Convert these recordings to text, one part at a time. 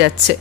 যাচ্ছে।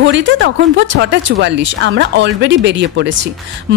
ঘড়িতে তখন ভোর 6:44। আমরা অলরেডি বেরিয়ে পড়েছি।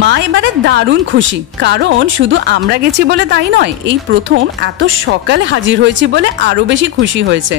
মা এবারে দারুণ খুশি, কারণ শুধু আমরা গেছি বলে তাই নয়, এই প্রথম এত সকালে হাজির হয়েছি বলে আরো বেশি খুশি হয়েছে।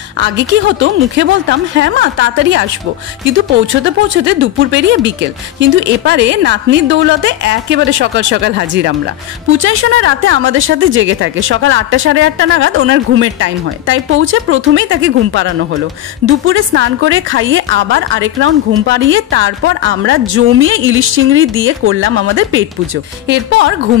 আগে কি হতো, মুখে বলতাম হ্যাঁ মা তাড়াতাড়ি আসবো, কিন্তু পৌঁছতে পৌঁছতে দুপুর পেরিয়ে বিকেল। কিন্তু এপারে নাতনির দৌলতে একেবারে সকাল সকাল হাজির আমরা। পুচাই সোনা রাতে আমাদের সাথে জেগে থাকে। সকাল 8টা সাড়ে 8টা নাগাদ ওনার ঘুমের টাইম হয়, তাই পৌঁছে প্রথমেই তাকে ঘুম পাড়ানো হলো। দুপুরে স্নান করে খাইয়ে আবার আরেক রাউন্ড ঘুম পাড়িয়ে তারপর আমরা জমিয়ে ইলিশ চিংড়ি দিয়ে করলাম আমাদের পেট পুজো। এরপর ঘুম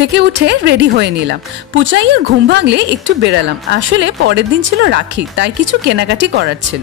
থেকে উঠে রেডি হয়ে নিলাম। পুচাইয়ের ঘুম ভাঙলে একটু বেরালাম। আসলে পরের দিন ছিল রাখি, তাই কিছু কেনাকাটি করার ছিল।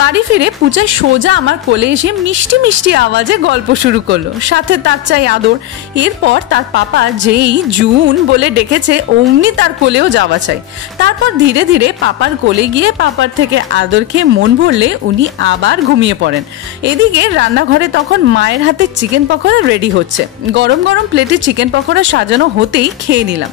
বাড়ি ফিরে পুচাই সোজা আমার কোলে এসে মিষ্টি মিষ্টি আওয়াজে গল্প শুরু করলো, সাথে তার চাই আদর। এরপর তার পাপা যেই জুন বলে ডেকেছে অমনি তার কোলেও যাওয়া চাই। তারপর ধীরে ধীরে পাপার কোলে গিয়ে পাপার থেকে আদর খেয়ে মন ভরলে উনি আবার ঘুমিয়ে পড়েন। এদিকে রান্নাঘরে তখন মায়ের হাতে চিকেন পকোড়া রেডি হচ্ছে। গরম গরম প্লেটে চিকেন পকোড়া সাজানো হতেই খেয়ে নিলাম।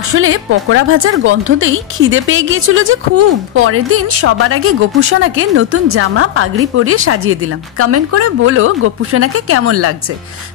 আসলে পকোড়া ভাজার গন্ধতেই খিদে পেয়ে গিয়েছিল যে খুব। পরের দিন সবার আগে গোপুসোনাকে নতুন জামা পাগড়ি পরিয়ে সাজিয়ে দিলাম। কমেন্ট করে বলো গোপুসোনাকে কেমন লাগছে।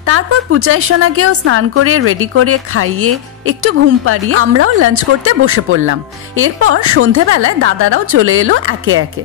তারপর পুচাই সোনাকেও স্নান করে রেডি করে খাইয়ে একটু ঘুম পাড়িয়ে আমরাও লাঞ্চ করতে বসে পড়লাম। এরপর সন্ধেবেলায় দাদারাও চলে এলো একে একে।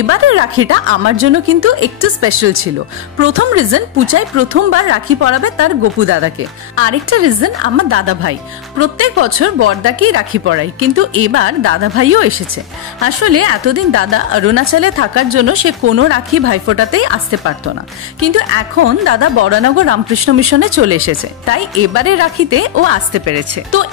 এবারের রাখিটা আমার জন্য কিন্তু একটু স্পেশাল ছিল। প্রথম রিজন, পুচাই প্রথমবার রাখি পরাবে তার গপু দাদাকে। আরেকটা রিজন, আমার দাদা ভাই। প্রত্যেক বছর বড়দাকেই রাখি পরাই, কিন্তু এবার দাদা ভাইও এসেছে। আসলে এতদিন দাদা অরুণাচলে থাকার জন্য সে কোনো রাখি ভাইফোঁটাতেই আসতে পারতো না, কিন্তু এখন দাদা বরানগর রামকৃষ্ণ মিশনে চলে এসেছে, তাই এবারে রাখিতে ও আসতে পেরেছে। তো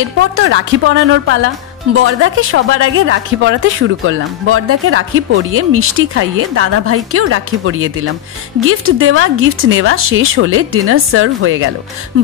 এরপর তো রাখি পরানোর পালা। বড়দাকে সবার আগে রাখি পরাতে শুরু করলাম। বড়দাকে রাখি পরিয়ে মিষ্টি খাইয়ে দাদা ভাইকেও রাখি পরিয়ে দিলাম। গিফট দেওয়া গিফট নেওয়া শেষ হলে ডিনার সার্ভ হয়ে গেল।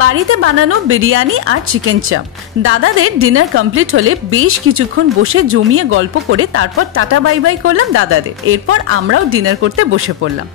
বাড়িতে বানানো বিরিয়ানি আর চিকেন চাপ। দাদাদের ডিনার কমপ্লিট হলে বেশ কিছুক্ষণ বসে জমিয়ে গল্প করে তারপর টাটা বাই বাই করলাম দাদাদের। এরপর আমরাও ডিনার করতে বসে পড়লাম।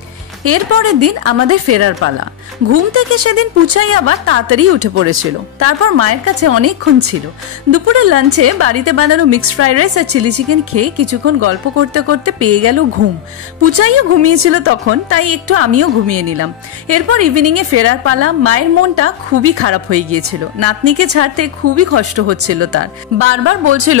এরপরের দিন আমাদের ফেরার পালা। ঘুম থেকে সেদিন পুচাই আবার তাড়াতাড়ি উঠে পড়েছিল। তারপর মায়ের কাছে অনেকক্ষণ ছিল। দুপুরে লাঞ্চে বাড়িতে বানানো মিক্সড ফ্রাইড রাইস আর চিলি চিকেন খেয়ে কিছুক্ষণ গল্প করতে করতে পেয়ে গেল ঘুম। পুচাইও ঘুমিয়েছিল তখন, তাই একটু আমিও ঘুমিয়ে নিলাম। এরপর ইভিনিংয়ে ফেরার পালা। মায়ের মনটা খুবই খারাপ হয়ে গিয়েছিল। নাতনিকে ছাড়তে খুবই কষ্ট হচ্ছিল তার। বারবার বলছিল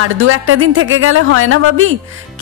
আর 2-1 দিন থেকে গেলে হয় না বাবি,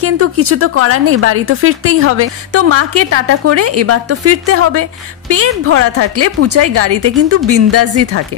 কিন্তু কিছু তো করার নেই, বাড়ি তো ফিরতেই হবে। তো মাকে টাটা করে এবার তো ফিরতে হবে। পেট ভরা থাকলে পুচাই গাড়িতে কিন্তু বিন্দাসই থাকে।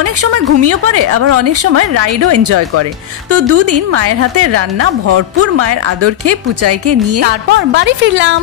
অনেক সময় ঘুমিয়ে পড়ে, আবার অনেক সময় রাইডও এনজয় করে। তো 2 দিন মায়ের হাতে রান্না ভরপুর মায়ের আদর খেয়ে পুচাইকে নিয়ে তারপর বাড়ি ফিরলাম।